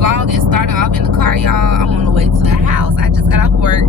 vlog and start off in the car, y'all. I'm on the way to the house. I just got off work.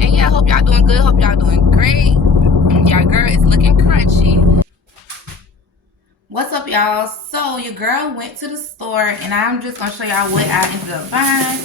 And yeah, hope y'all doing good. Hope y'all doing great. Y'all girl is looking crunchy. What's up, y'all? So your girl went to the store and I'm just gonna show y'all what I ended up buying.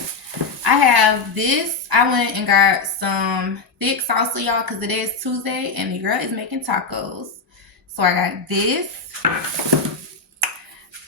I have this. I went and got some thick salsa, y'all, because it is Tuesday and the girl is making tacos. So I got this.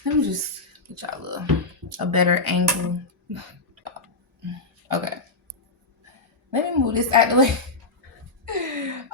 Let me just get y'all a better angle. Okay. Let me move this out the way.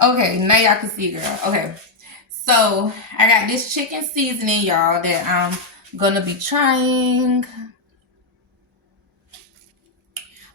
Okay, now y'all can see, girl. Okay. So I got this chicken seasoning, y'all, that I'm gonna be trying.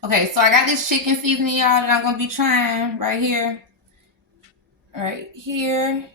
Okay, so I got this chicken seasoning, y'all, that I'm gonna be trying right here. Right here.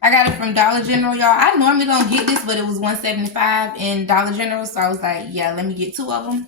I got it from Dollar General, y'all. I normally don't get this, but it was $1.75 in Dollar General, so I was like, yeah, let me get 2 of them.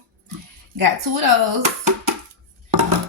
Got 2 of those.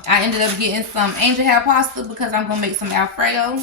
I ended up getting some angel hair pasta because I'm gonna make some Alfredo.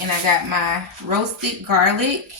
And I got my roasted garlic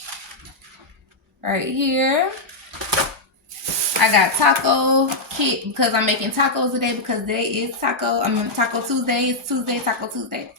right here. I got taco kit because I'm making tacos today because today is Taco Tuesday. It's Tuesday, Taco Tuesday.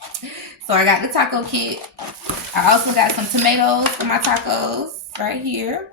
So I got the taco kit. I also got some tomatoes for my tacos right here.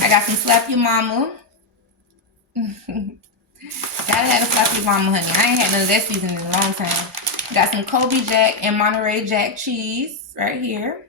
I got some Slap Your Mama. Gotta have a Slap Your Mama, honey. I ain't had none of that seasoning in a long time. Got some Kobe Jack and Monterey Jack cheese right here.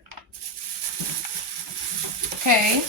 Okay.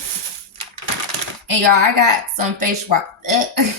And y'all, I got some face wash. I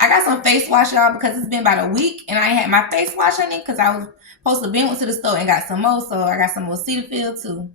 got some face wash, y'all, because it's been about a week and I ain't had my face wash, honey, because I was supposed to went to the store and got some more. So I got some more Cetaphil too.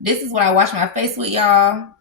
This is what I wash my face with, y'all.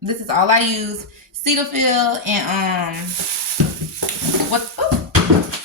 This is all I use. Cetaphil and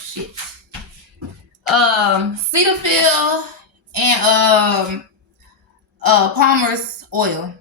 shit. Cetaphil and Palmer's oil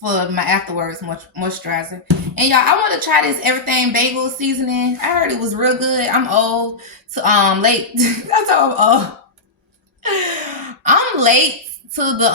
for my afterwards moisturizer. And y'all, I want to try this everything bagel seasoning. I heard it was real good. I'm old to late. That's how I'm old. I'm late to the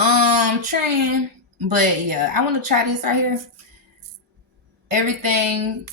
trend, but yeah, I want to try this right here. Everything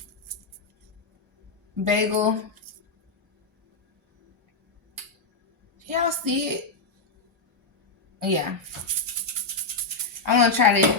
bagel. Y'all see it? Yeah. I want to try that.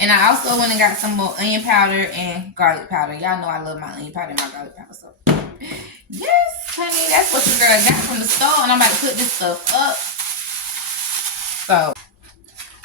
And I also went and got some more onion powder and garlic powder. Y'all know I love my onion powder and my garlic powder. So, yes, honey, that's what your girl got from the store. And I'm about to put this stuff up.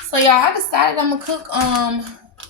So y'all, I decided I'm going to cook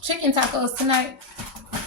chicken tacos tonight.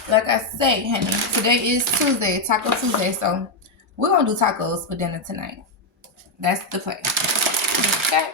Like I say, honey, today is Tuesday, Taco Tuesday. So, we're going to do tacos for dinner tonight. That's the plan. Okay.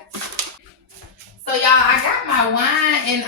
So y'all, I got my wine, and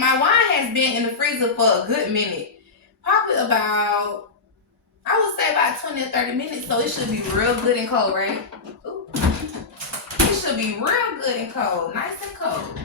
my wine has been in the freezer for a good minute. Probably about, I would say about 20 or 30 minutes. So it should be real good and cold, right? Ooh. It should be real good and cold, nice and cold.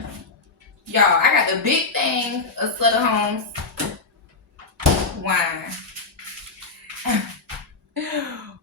Y'all, I got the big thing of Sutter Homes wine.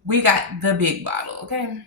We got the big bottle, okay?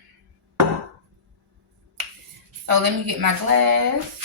So let me get my glass.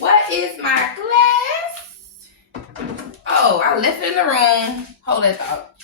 What is my glass? Oh, I left it in the room. Hold that thought.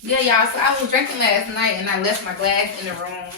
Yeah, y'all, so I was drinking last night and I left my glass in the room.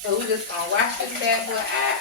So we're just gonna wash this bad boy out.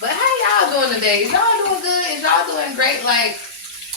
But how y'all doing today? Is y'all doing good? Is y'all doing great? Like,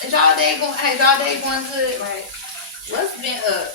is y'all day going good? Like, what's been up?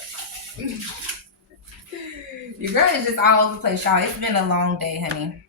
Your girl is just all over the place, y'all. It's been a long day, honey.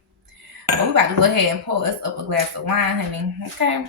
But we about to go ahead and pour us up a glass of wine, honey. Okay?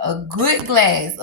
A good glass,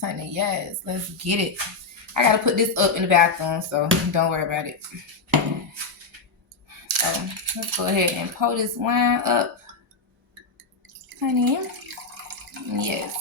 honey. Yes, let's get it. I gotta put this up in the bathroom, so don't worry about it. So let's go ahead and pour this wine up, honey. Yes.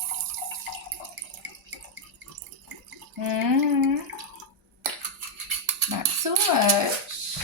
Not too much.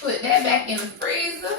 Put that back in the freezer.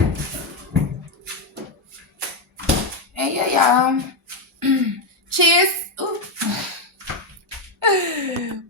And yeah, y'all. Cheers. Ooh.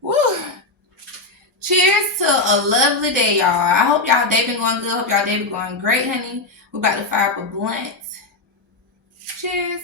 Woo. Cheers to a lovely day, y'all. I hope y'all day been going good. Hope y'all day been going great, honey. We're about to fire up a blunt. Cheers.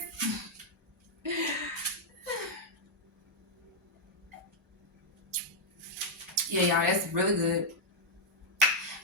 Yeah, y'all, that's really good.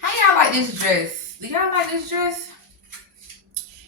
How y'all like this dress? Do y'all like this dress?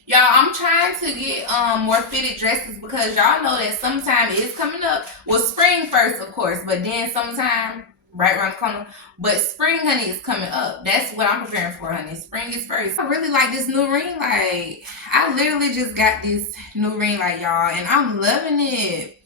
Y'all, I'm trying to get more fitted dresses because y'all know that sometime it's coming up. Well, spring first, of course, but then sometime right around the corner. But spring, honey, is coming up. That's what I'm preparing for, honey. Spring is first. I really like this new ring light. I literally just got this new ring light, y'all, and I'm loving it.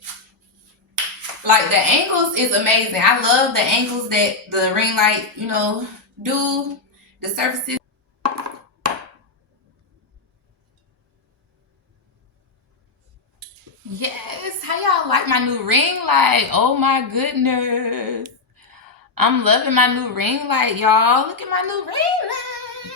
Like, the angles is amazing. I love the angles that the ring light, do. The surfaces. Yes, how y'all like my new ring light? Oh my goodness. I'm loving my new ring light, y'all. Look at my new ring light.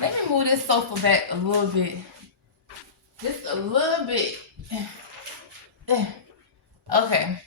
Let me move this sofa back a little bit. Just a little bit. Okay.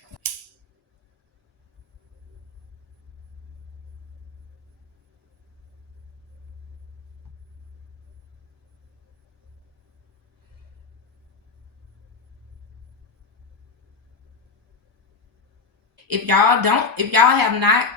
If y'all have not,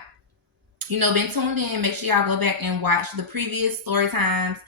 been tuned in, make sure y'all go back and watch the previous story times,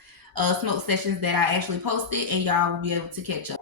smoke sessions that I actually posted, and y'all will be able to catch up.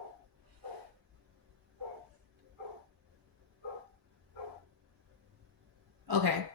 Okay.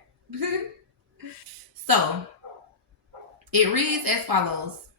So it reads as follows.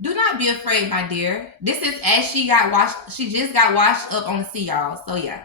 Do not be afraid, my dear. This is as she just got washed up on the sea, y'all. So yeah,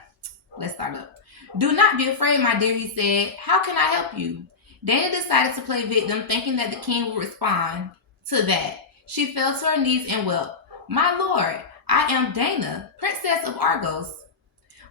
let's start up. Do not be afraid, my dear, he said. How can I help you? Dana decided to play victim, thinking that the king would respond to that. She fell to her knees and wept. My lord, I am Dana, princess of Argos.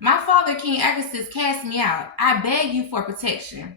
My father, King Agassiz, cast me out. I beg you for protection.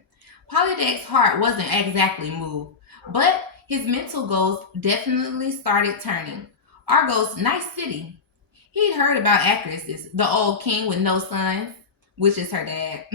Polydec's heart wasn't exactly moved, but his mental goals definitely started turning. Argos, nice city. He'd heard about Acrisis, the old king with no sons, which is her dad.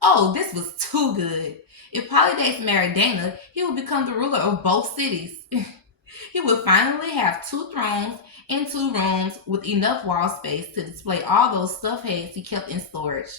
Oh, this was too good. If Polydex married Dana, he would become the ruler of both cities. He would finally have 2 thrones and 2 rooms with enough wall space to display all those stuffed heads he kept in storage.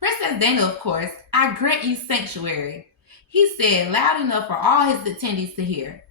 Princess Dana, of course, I grant you sanctuary, he said loud enough for all his attendees to hear.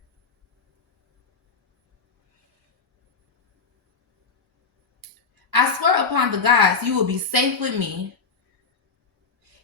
I swear upon the gods you will be safe with me.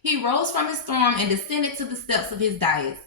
He rose from his throne and descended to the steps of his dais.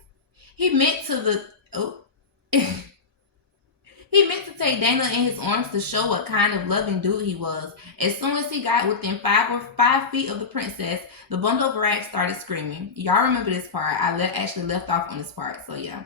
He meant to the oh He meant to take Dana in his arms to show what kind of loving dude he was. As soon as he got within 5 feet of the princess, the bundle of rags started screaming. Y'all remember this part? I actually left off on this part, so yeah.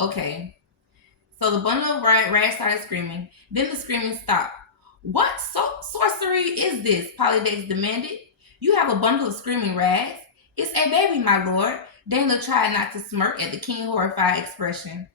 Okay. So the bundle of rags started screaming. Then the screaming stopped. What sorcery is this? Polydex demanded. You have a bundle of screaming rags? It's a baby, my lord. Dana tried not to smirk at the king's horrified expression.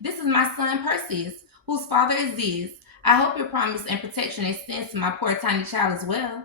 This is my son Perseus, whose father is Zeus. I hope your promise and protection extends to my poor tiny child as well.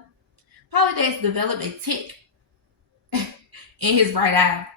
Polydex developed a tick in his right eye.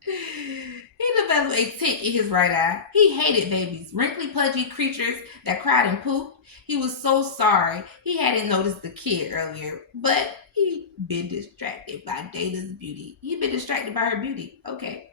He developed a tick in his right eye. He hated babies, wrinkly, pudgy creatures that cried and pooped. He was so sorry he hadn't noticed the kid earlier, but he'd been distracted by Dana's beauty. He'd been distracted by her beauty. Okay.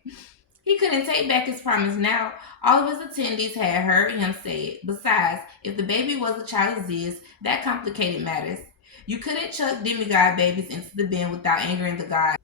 He couldn't take back his promise now. All of his attendees had heard him say it. Besides, if the baby was a child of Zeus, that complicated matters. You couldn't chuck demigod babies into the bin without angering the gods.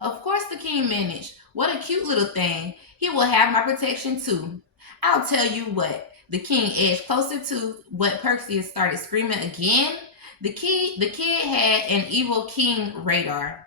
Of course the king managed. What a cute little thing. He will have my protection too. I'll tell you what. The king edged closer to what Perseus started screaming again. The kid had an evil king radar.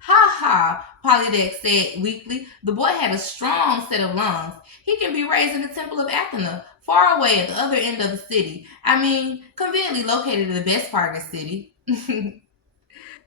Ha ha, Polydex said weakly. The boy had a strong set of lungs. He can be raised in the temple of Athena, far away at the other end of the city. I mean, conveniently located in the best part of the city.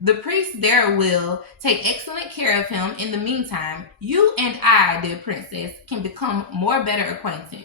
The priest there will take excellent care of him. In the meantime, you and I, dear princess, can become more better acquainted.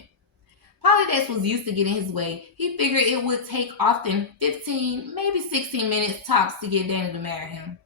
Polydex was used to getting his way. He figured it would take often 15, maybe 16 minutes tops to get Dana to marry him.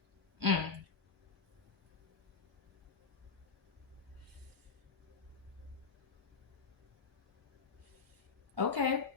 Mm. Okay.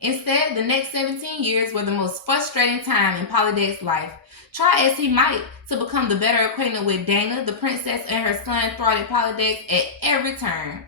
Instead, the next 17 years were the most frustrating time in Polydec's life. Try as he might to become the better acquainted with Dana, the princess and her son thwarted Polydex at every turn.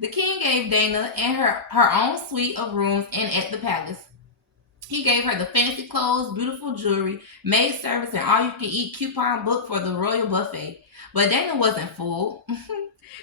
The king gave Dana and her own suite of rooms and at the palace. He gave her the fancy clothes, beautiful jewelry, maid service, and all you can eat coupon book for the royal buffet. But Dana wasn't fooled.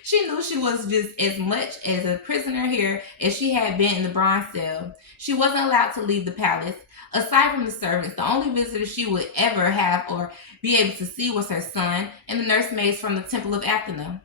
She knew she was just as much as a prisoner here as she had been in the bronze cell. She wasn't allowed to leave the palace. Aside from the servants, the only visitor she would ever have or be able to see was her son and the nursemaids from the Temple of Athena.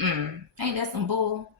Ain't that some bull?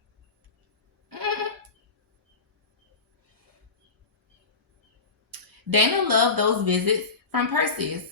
Dana loved those visits from Perseus.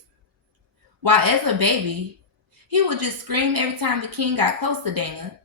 While as a baby, he would just scream every time the king got close to Dana.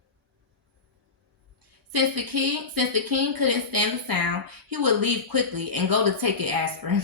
Since the king couldn't stand the sound, he would leave quickly and go to take an aspirin.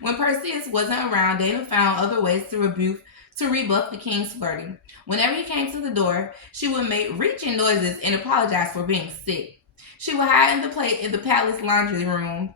When Perseus wasn't around, Dana found other ways to rebuff the king's flirting. Whenever he came to the door, she would make reaching noises and apologize for being sick. She would hide in the palace laundry room.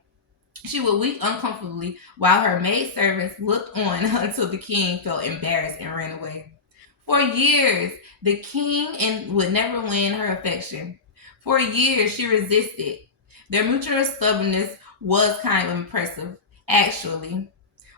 She would weep uncomfortably while her maid servants looked on until the king felt embarrassed and ran away. For years, the king would never win her affection. For years, she resisted. Their mutual stubbornness was kind of impressive, actually.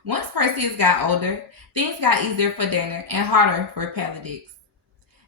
Once Perseus got older, things got easier for Dana and harder for Perdix.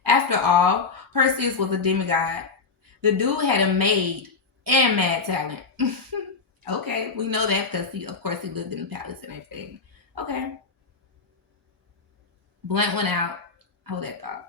After all, Perseus was a demigod. The dude had a maid and mad talent. Okay, we know that because of course, he lived in the palace and everything. Okay. Blunt went out. Hold that thought.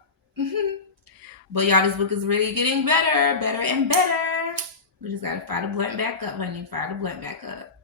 But y'all, this book is really getting better and better. We just gotta fire the blunt back up, honey. Fire the blunt back up.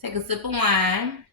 Take a sip of wine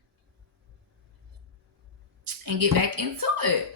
and get back into it.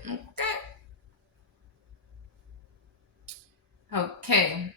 Okay.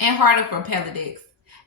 And harder for Perdix.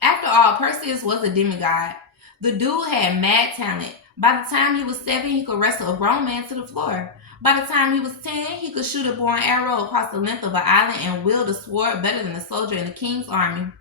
After all, Perseus was a demigod. The dude had mad talent. By the time he was 7, he could wrestle a grown man to the floor. By the time he was 10, he could shoot a bow and arrow across the length of an island and wield a sword better than a soldier in the king's army.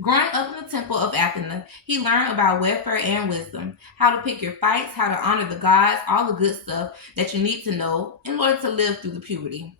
Growing up in the Temple of Athena, he learned about welfare and wisdom, how to pick your fights, how to honor the gods, all the good stuff that you need to know in order to live through the puberty.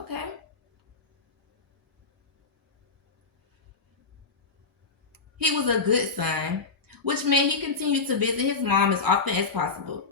Okay. He was a good son, which meant he continued to visit his mom as often as possible.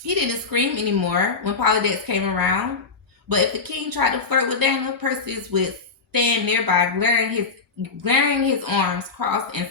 He didn't scream anymore when Polydex came around, but if the king tried to flirt with Dana, Perseus would stand nearby, glaring his arms crossed and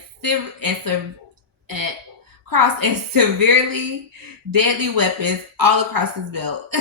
severely deadly weapons all across his belt.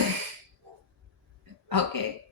Okay.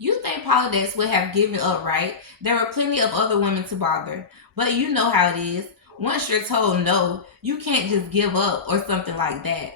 You think Polydex would have given up, right? There were plenty of other women to bother. But you know how it is. Once you're told no, you can't just give up or something like that.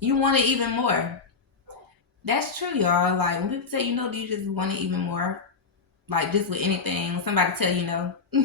You want it even more. That's true, y'all. Like, when people say you no, do you just want it even more? Like, just with anything. When somebody tell you no. I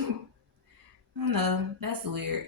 don't know. That's weird.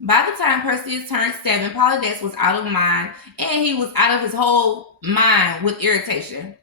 By the time Perseus turned 7, Polydex was out of mind, and he was out of his whole mind with irritation.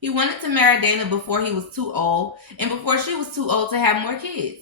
He wanted to marry Dana before he was too old, and before she was too old to have more kids.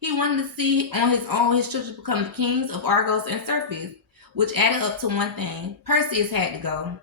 He wanted to see on his own his children become the kings of Argos and Syrtis, which added up to one thing: Perseus had to go.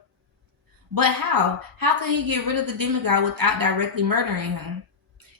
But how? How could he get rid of the demigod without directly murdering him?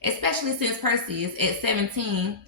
Especially since Perseus, at 17,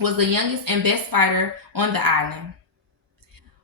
was the youngest and best fighter on the island.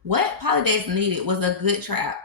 What Polydex needed was a good trap,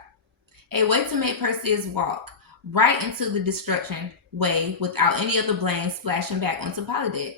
a way to make Perseus walk right into the destruction way without any of the blame splashing back onto Polydex.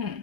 Hmm.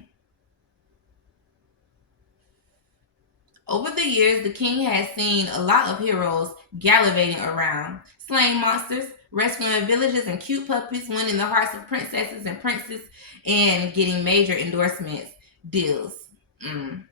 Over the years, the king has seen a lot of heroes gallivanting around, slaying monsters, rescuing villages and cute puppies, winning the hearts of princesses and princes, and getting major endorsements deals. Mm.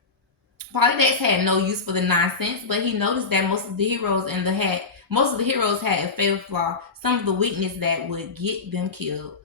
Polydex had no use for the nonsense, but he noticed that most of the heroes had a fatal flaw, some of the weakness that would get them killed.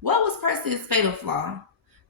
What was Perseus' fatal flaw?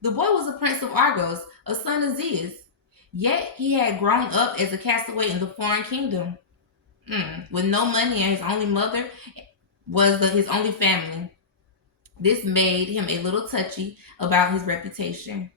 The boy was a prince of Argos, a son of Zeus. Yet he had grown up as a castaway in the foreign kingdom, with no money, and his only mother was his only family. This made him a little touchy about his reputation.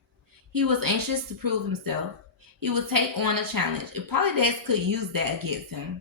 He was anxious to prove himself. He would take on a challenge if Polydex could use that against him.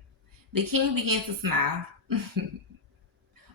The king began to smile.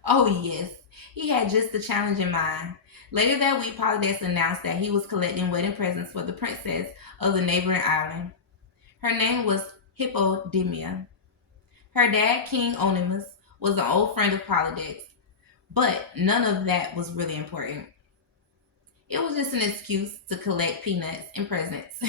Oh, yes, he had just the challenge in mind. Later that week, Polydex announced that he was collecting wedding presents for the princess of the neighboring island. Her name was Hippodamia. Her dad, King Onimus, was an old friend of Polydex, but none of that was really important. It was just an excuse to collect peanuts and presents.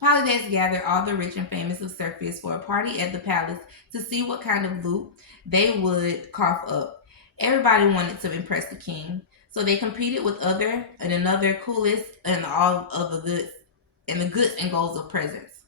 Polydex gathered all the rich and famous of Cepheus for a party at the palace to see what kind of loot they would cough up. Everybody wanted to impress the king, so they competed with other and another coolest and all of the goods and golds of presents.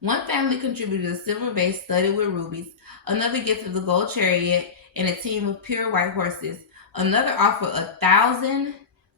One family contributed a silver vase studded with rubies, another gifted the gold chariot and a team of pure white horses. Another offered 1,000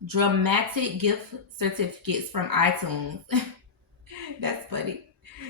dramatic gift certificates from iTunes. That's funny.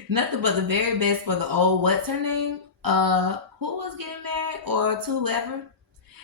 Nothing but the very best for the old, what's her name? Who was getting married or to whoever.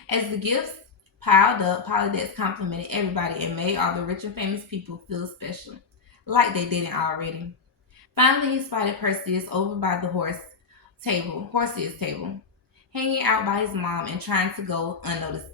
As the gifts piled up, Polydex complimented everybody and made all the rich and famous people feel special, like they didn't already. Finally, he spotted Perseus over by the Horse's table, hanging out by his mom and trying to go unnoticed.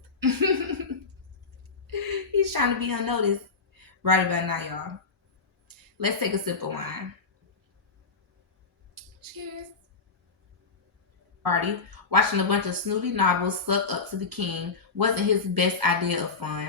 He's trying to be unnoticed right about now, y'all. Let's take a sip of wine. Cheers. Party, watching a bunch of snooty novels suck up to the king wasn't his best idea of fun.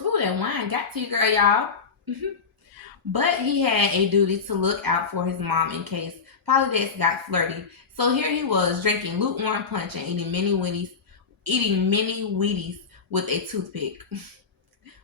Ooh, that wine got to you, girl, y'all. But he had a duty to look out for his mom in case Polydex got flirty. So here he was drinking lukewarm punch and eating many Wheaties with a toothpick.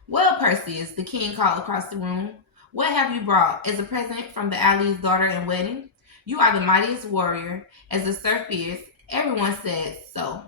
Well, Perseus, the king called across the room, what have you brought as a present from the Ali's daughter in wedding? You are the mightiest warrior, as the Cepheus. Everyone said so.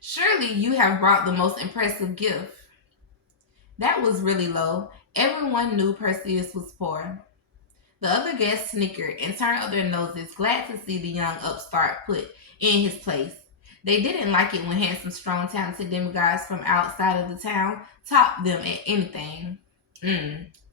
Surely you have brought the most impressive gift. That was really low. Everyone knew Perseus was poor. The other guests snickered and turned up their noses, glad to see the young upstart put in his place. They didn't like it when handsome, strong, talented demigods from outside of the town topped them at anything.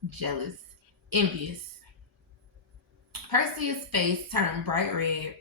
Jealous, envious. Perseus' face turned bright red.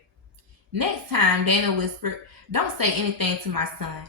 Next time, Dana whispered, don't say anything to my son.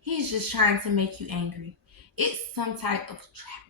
He's just trying to make you angry. It's some type of trap.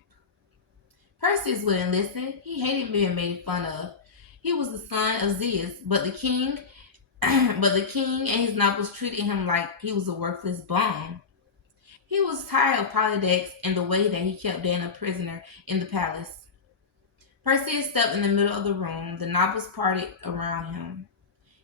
Perseus wouldn't listen. He hated being made fun of. He was the son of Zeus, but the king and his nobles treated him like he was a worthless bum. He was tired of Polydex and the way that he kept Dana a prisoner in the palace. Perseus stepped in the middle of the room. The nobles parted around him.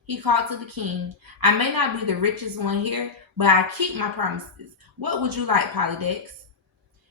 He called to the king, I may not be the richest one here, but I keep my promises. What would you like, Polydex?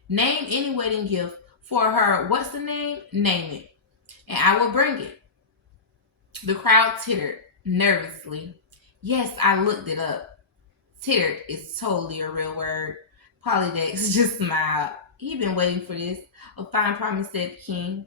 Name any wedding gift for her. What's the name? Name it, and I will bring it. The crowd tittered nervously. Yes, I looked it up. Tittered is totally a real word. Polydex just smiled. He'd been waiting for this. A fine promise, said the king.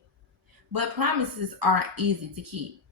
But promises aren't easy to keep.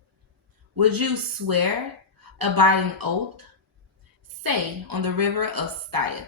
Would you swear a binding oath? Say on the river of Styx.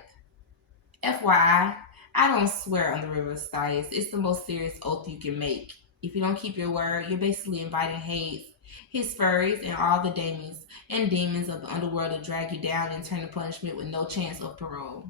FYI, I don't swear on the river of Styx. It's the most serious oath you can make. If you don't keep your word, you're basically inviting Hades, his furries, and all the demons of the underworld to drag you down and turn to punishment with no chance of parole.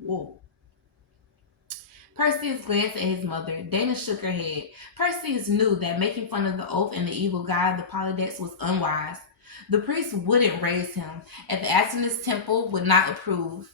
Whoa. Perseus glanced at his mother. Dana shook her head. Perseus knew that making fun of the oath and the evil god, the Polydex, was unwise. The priest wouldn't raise him, and the Athens temple would not approve.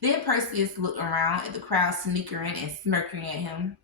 Then Perseus looked around at the crowd snickering and smirking at him.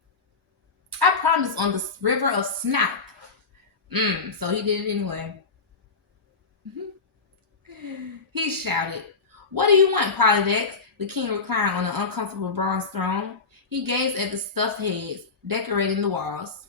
I promise on the river of snot. So he did it anyway. He shouted, "What do you want, Polydex?" The king reclined on an uncomfortable bronze throne. He gazed at the stuffed heads decorating the walls.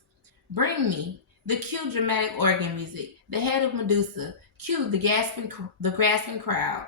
"Bring me." The cue dramatic organ music. The head of Medusa. Cue the grasping crowd.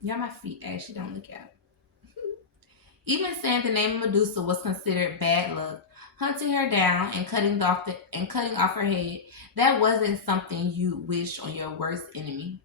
Yeah, my feet actually don't look out. Even saying the name of Medusa was considered bad luck. Hunting her down and cutting off her head, that wasn't something you wish on your worst enemy.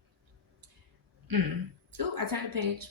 Ooh, I turned the page.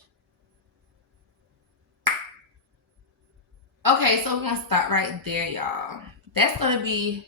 Okay, so we're gonna stop right there, y'all. That's gonna be,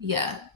yeah,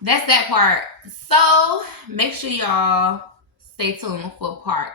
that's that part. So make sure y'all stay tuned for part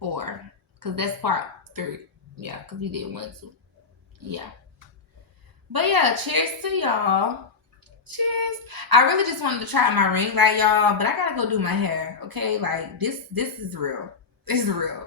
4, because that's part 3. Yeah, because we did 1, 2. Yeah. But yeah, cheers to y'all. Cheers. I really just wanted to try my ring light, y'all, but I gotta go do my hair. Okay, like this is real. It's real.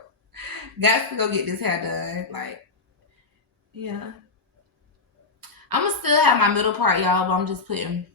Got to go get this hair done. Like, yeah. I'm gonna still have my middle part, y'all, but I'm just putting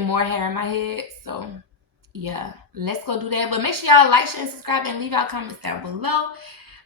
more hair in my head. So yeah, let's go do that. But make sure y'all like, share, and subscribe, and leave y'all comments down below.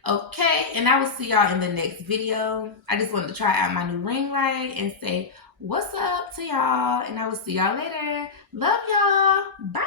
Okay, and I will see y'all in the next video. I just wanted to try out my new ring light and say what's up to y'all, and I will see y'all later. Love y'all. Bye.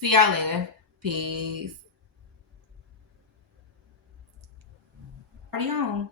See y'all later. Peace. Party on.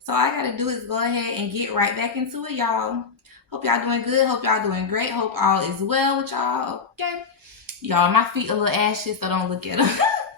So all I gotta do is go ahead and get right back into it, y'all. Hope y'all doing good. Hope y'all doing great. Hope all is well with y'all. Okay. Y'all, my feet a little ashy, so don't look at them.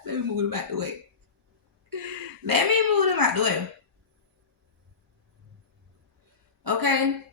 Let me move them out the way. Let me move them out the way. Okay.